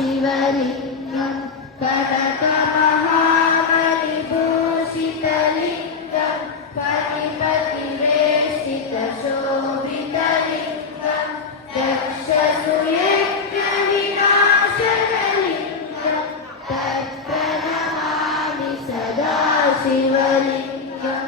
शिवलिङ्गं कनकमहामणिभूषितलिङ्गं फणिपतिवेष्टितशोभितलिङ्गं दक्षसुयज्ञविनाशनलिङ्गं तत्प्रणमामि सदा शिवलिङ्गं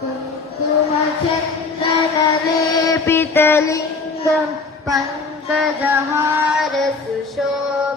कुङ्कुमचन्दनलेपितलिङ्गं पङ्कजहार सुशोभितलिङ्गं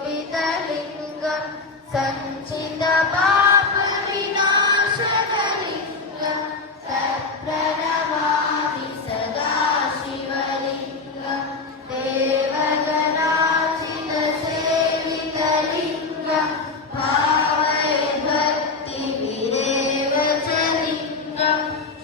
सञ्चितपापविनाशनलिङ्गं तत्प्रणमामि सदा शिवलिङ्गं देवगणार्चितसेवितलिङ्गं भावये भक्तिविरेव च लिङ्गं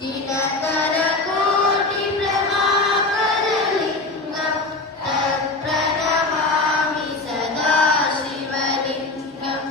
दिनकरकोटिप्रभाकरलिङ्गं तत्प्रणमामि सदा शिवलिङ्गम्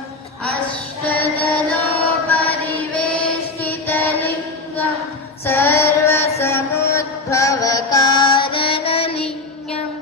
अष्टदलोपरिवेष्टितलिङ्गं सर्वसमुद्भवकारणलिङ्गम्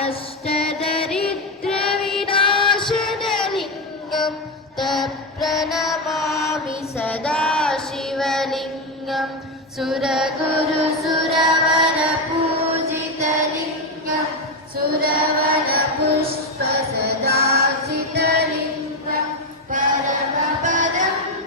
अष्टदरिद्रविनाशनलिङ्गं तत्प्रणमामि सदा शिवलिङ्गं सुरगुरुसुरवरपूजितलिङ्गं सुरवरपुष्पसदार्चितलिङ्गं परमपदं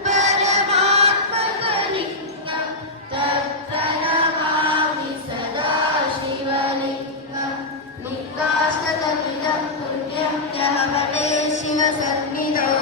परमात्मकलिङ्गं तत्प्रणमामि सदा शिवलिङ्गं लिङ्गाष्टकमिदं पुण्यं यमले शिवसन्निधौ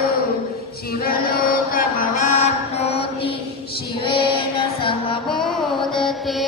शिवलोकमवाप्नोति शिवेन सह मोदते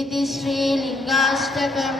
इति श्रीलिङ्गाष्टकम्।